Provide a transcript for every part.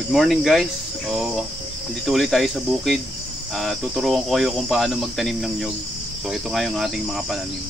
Good morning guys. Dito ulit tayo sa bukid. Tuturuan ko kayo kung paano magtanim ng nyug. So ito nga yung ating mga pananim.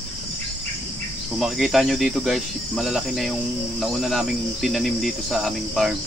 Kung makikita nyo dito guys, malalaki na yung nauna naming tinanim dito sa aming farm.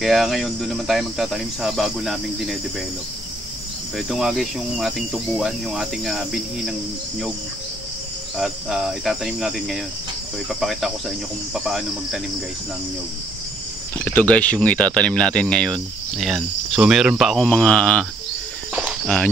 Kaya ngayon doon naman tayo magtatanim sa bago naming dinedevelop. So ito nga guys yung ating tubuan, yung ating binhi ng nyug. At itatanim natin ngayon. So ipapakita ko sa inyo kung paano magtanim guys ng nyug. Ito guys yung itatanim natin ngayon. Ayan. So meron pa akong mga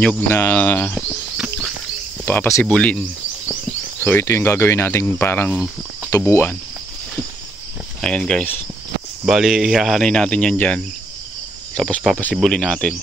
nyug na papasibulin. So ito yung gagawin nating parang tubuan. Ayan guys. Bali ihahanay natin yan dyan. Tapos papasibulin natin.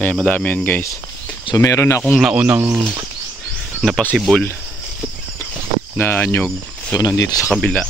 Ayan, madami yan guys. So meron akong naunang napasibol na nyug. So nandito sa kabila.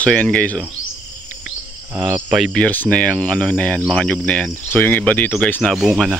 So yan guys, 5 years na yung ano na yan, mga nyug na yan. So yung iba dito guys nabunga na.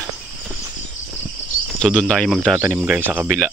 So doon tayo magtatanim guys sa kabila.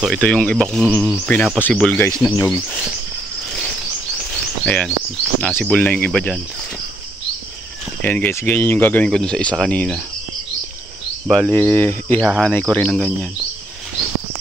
So ito yung iba kong pinapasibol guys na nyug. Ayan, nasibol na yung iba dyan. Ayan guys, ganyan yung gagawin ko dun sa isa kanina. Bali, ihahanay ko rin ng ganyan.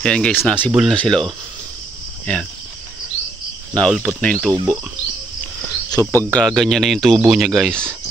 Ayan guys, nasibol na sila Ayan. Naulpot na yung tubo. So pagka ganyan na yung tubo niya guys,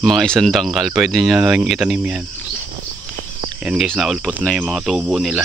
mga isang dangkal, pwede niya na rin itanim yan. Ayan guys, naulpot na yung mga tubo nila.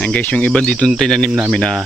Ayan guys, yung iba dito tinanim namin na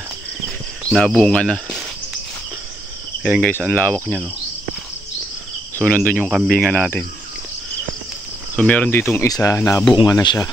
nabunga na. Ayan guys, ang lawak niya So nandun yung kambingan natin. So meron ditong isa na bunga na siya.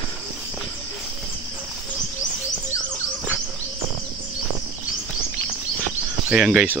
Ayan guys,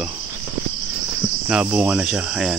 nabunga na siya. Ayan.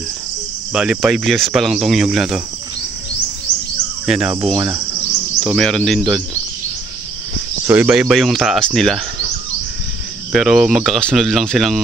Bali 5 years pa lang tong nyug na to. Ayan, nabunga na. So meron din doon. So iba-iba yung taas nila. Pero magkakasunod lang silang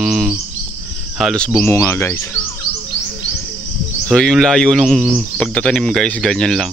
halos bumunga guys. So yung layo nung pagtatanim guys, ganyan lang.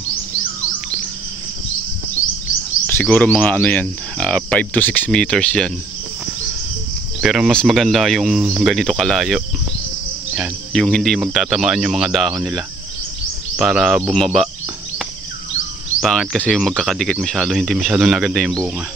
Siguro mga ano yan, 5 to 6 meters yan. Pero mas maganda yung ganito kalayo. Yan, yung hindi magtatamaan yung mga dahon nila para bumaba. Pangit kasi yung magkakadikit masyado, hindi masyadong naganda yung bunga.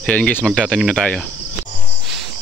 So yan guys, magtatanim na tayo.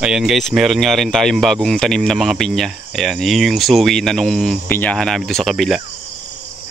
Ayan guys, meron nga rin tayong bagong tanim na mga pinya. Ayan, yun yung suwi na nung pinyahan namin doon sa kabila.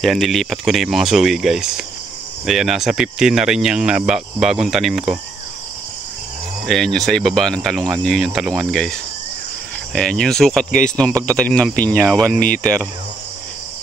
Ayan, nilipat ko na yung mga suwi guys. Ayan, nasa 15 na rin yung bagong tanim ko. Ayan yung sa ibaba ng talungan. Yun yung talungan guys. Ayan yung sukat guys nung pagtatanim ng pinya, 1 meter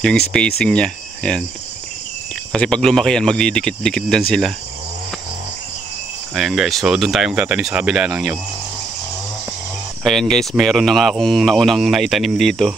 yung spacing nya. Ayan. Kasi pag lumaki yan, magdidikit-dikit din sila. Ayan guys, so doon tayo magtatanim sa kabila ng nyug. Ayan guys, meron na nga akong naunang naitanim dito.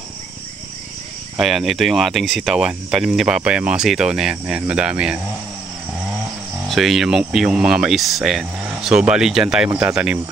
Ayan, ito yung ating sitawan. Tanim ni Papa yung mga sitaw na yan. Ayan, madami yan. So yun yung mga mais. Ayan. So bali dyan tayo magtatanim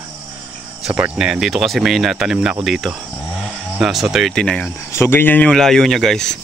sa part na yan. Dito kasi may natanim na ako dito. Nasa 30 na yan. So ganyan yung layo nya guys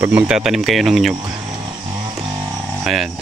pag magtatanim kayo ng nyug. Ayan.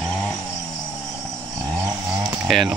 Ayan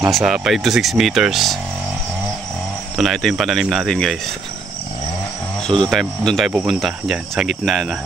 nasa 5 to 6 meters. Ito na, ito yung pananim natin guys. So doon tayo pupunta. Dyan sa gitna na.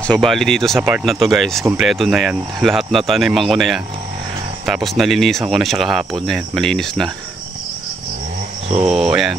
So bali dito sa part na to guys, kompleto na yan. Lahat na taniman ko na yan. Tapos nalinisan ko na siya kahapon. Ayan, malinis na. So ayan,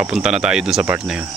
papunta na tayo dun sa part na yun.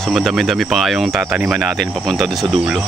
So madami-dami pa nga yung tataniman natin papunta dun sa dulo.